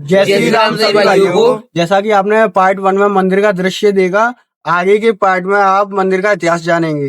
जय श्री राम सभी भाइयों को। जैसा कि आपने पार्ट 1 में मंदिर का दृश्य देखा, आगे के पार्ट में आप मंदिर का इतिहास जानेंगे।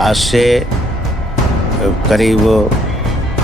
आज से करीब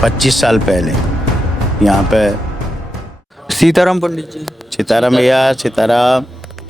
25 साल पहले यहाँ पे सीताराम पंडित जी। सीताराम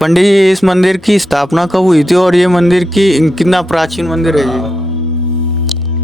पंडित जी, इस मंदिर की स्थापना कब हुई थी और ये मंदिर की कितना प्राचीन मंदिर है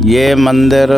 ये मंदिर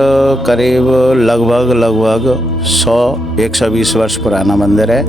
करीब लगभग 100-120 वर्ष पुराना मंदिर है।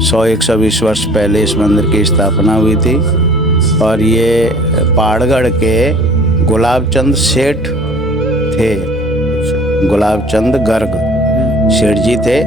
100-120 वर्ष पहले इस मंदिर की स्थापना हुई थी और ये पहाड़गढ़ के गुलाबचंद सेठ थे। गुलाबचंद गर्ग सेठ जी थे,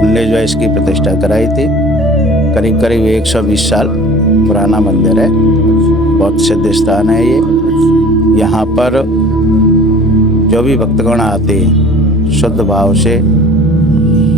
उनने जो है इसकी प्रतिष्ठा कराई थी। करीब 120 साल पुराना मंदिर है, बहुत सिद्ध स्थान है ये। यहाँ पर जो भी भक्तगण आते हैं शुद्ध भाव से,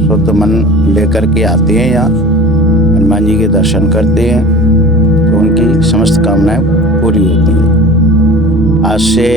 शुद्ध मन लेकर के आते हैं, यहाँ हनुमान जी के दर्शन करते हैं तो उनकी समस्त कामनाएं पूरी होती हैं। आज से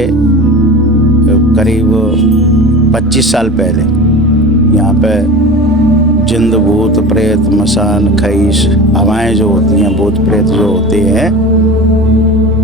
करीब 25 साल पहले यहाँ पे जिंद, भूत, प्रेत, मसान, खईस, हवाएं जो होती हैं, भूत प्रेत जो होते हैं,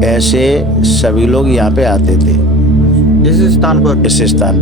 ऐसे सभी लोग यहाँ पे आते थे। इस स्थान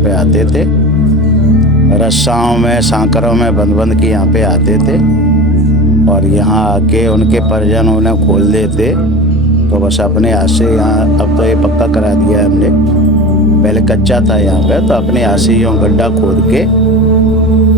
पे आते थे, रस्साओं में, सांकरों में बंद के यहाँ पे आते थे और यहाँ आके उनके परिजन उन्हें खोल देते तो बस अपने हाथ से यहाँ, अब तो ये पक्का करा दिया है हमने, पहले कच्चा था यहाँ पे, तो अपने हाथ से यूँ गड्ढा खोद के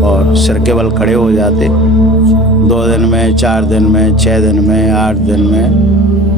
और सिर के बल खड़े हो जाते। 2 दिन में, 4 दिन में, 6 दिन में, 8 दिन में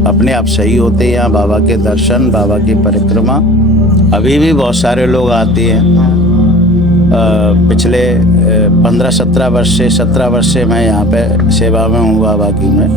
अपने आप सही होते। यहाँ बाबा के दर्शन, बाबा की परिक्रमा अभी भी बहुत सारे लोग आते हैं। पिछले 15-17 वर्ष से मैं यहाँ पे सेवा में हूँ बाबा की। मैं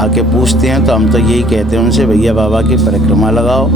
आके पूछते हैं तो हम तो यही कहते हैं उनसे, भैया बाबा की परिक्रमा लगाओ,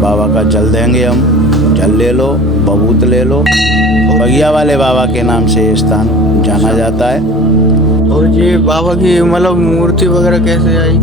बाबा का जल देंगे हम, जल ले लो, बबूत ले लो। बगिया वाले बाबा के नाम से ये स्थान जाना जाता है। और ये बाबा की मतलब मूर्ति वगैरह कैसे आई?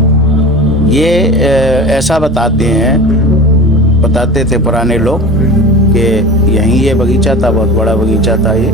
ये ऐसा बताते थे पुराने लोग कि यहीं ये बगीचा था, बहुत बड़ा बगीचा था ये।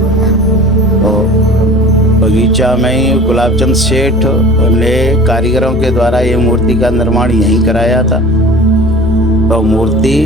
तो बगीचा में ही गुलाबचंद सेठ ने कारीगरों के द्वारा ये मूर्ति का निर्माण यहीं कराया था। तो मूर्ति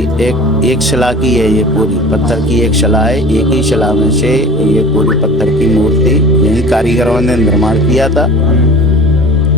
एक शिला की है, ये पूरी पत्थर की एक शिला है। एक ही शिला में से ये पूरी पत्थर की मूर्ति यहीं कारीगरों ने निर्माण किया था।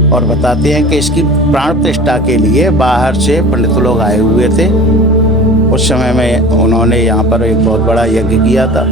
और बताते हैं कि इसकी प्राण प्रतिष्ठा के लिए बाहर से पंडित लोग आए हुए थे। उस समय में उन्होंने यहाँ पर एक बहुत बड़ा यज्ञ किया था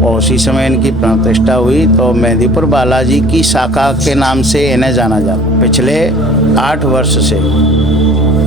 और उसी समय इनकी प्राण प्रतिष्ठा हुई। तो मेहंदीपुर बालाजी की शाखा के नाम से इन्हें जाना जाता। पिछले 8 वर्ष से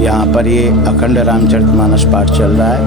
यहाँ पर ये अखंड रामचरितमानस पाठ चल रहा है।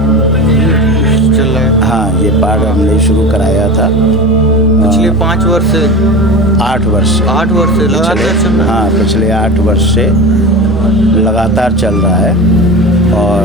हाँ, ये पाठ हमने शुरू कराया था पिछले 5 वर्ष से 8 वर्ष से लगातार। हाँ, पिछले 8 वर्ष से लगातार चल रहा है। और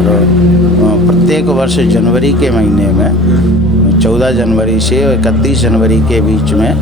प्रत्येक वर्ष जनवरी के महीने में 14 जनवरी से 31 जनवरी के बीच में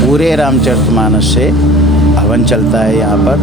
पूरे रामचरितमानस से हवन चलता है यहाँ पर,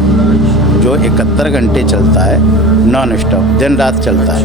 जो 71 घंटे चलता है, नॉन स्टॉप, दिन रात चलता है।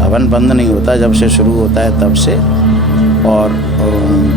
हवन बंद नहीं होता, जब से शुरू होता है तब से, और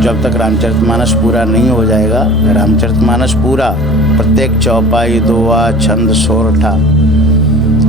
जब तक रामचरितमानस पूरा नहीं हो जाएगा। रामचरितमानस पूरा, प्रत्येक चौपाई, दोहा, छंद, सोरठा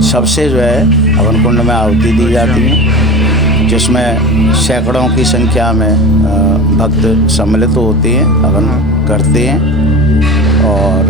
सबसे जो है हवन कुंड में आहुति दी जाती है, जिसमें सैकड़ों की संख्या में भक्त सम्मिलित होते हैं, हवन करते हैं। और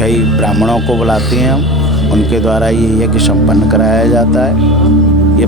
कई ब्राह्मणों को बुलाते हैं हम, उनके द्वारा ये यज्ञ संपन्न कराया जाता है। ये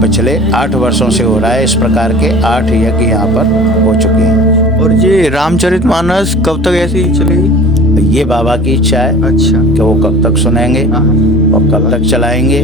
पिछले 8 वर्षों से हो रहा है। इस प्रकार के 8 यज्ञ यहाँ पर हो चुके हैं। और ये रामचरितमानस कब तक ऐसे ही चलेगी? ये बाबा की इच्छा है। अच्छा, कि वो कब तक सुनेंगे और कब तक चलाएंगे,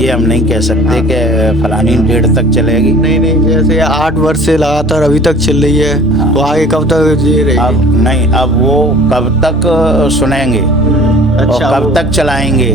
ये हम नहीं कह सकते कि फलानी डेट तक चलेगी। नहीं, जैसे 8 वर्ष से लगातार अभी तक चल रही है। हाँ। तो आगे कब तक ये रहेगी? अब नहीं, अब वो कब तक सुनेंगे। अच्छा, और कब तक चलाएंगे,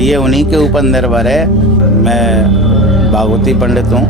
ये उन्हीं के ऊपर निर्भर है। मैं भागवती पंडित हूँ।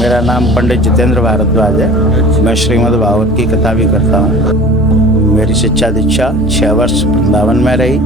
मेरा नाम पंडित जितेंद्र भारद्वाज है। मैं श्रीमद् भागवत की कथा भी करता हूँ। मेरी शिक्षा दीक्षा 6 वर्ष वृंदावन में रही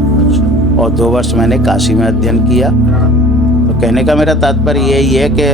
और 2 वर्ष मैंने काशी में अध्ययन किया। तो कहने का मेरा तात्पर्य यही है कि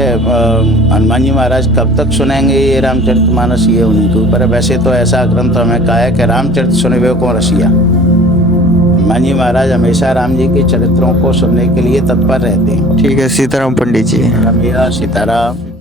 हनुमान जी महाराज कब तक सुनेंगे ये रामचरितमानस, ये उनके ऊपर है। वैसे तो ऐसा ग्रंथ हमें कहा है कि रामचरित सुनवे को रसिया। हनुमान जी महाराज हमेशा राम जी के चरित्रों को सुनने के लिए तत्पर रहते हैं। ठीक है, सीताराम पंडित जी। रमिया सीताराम।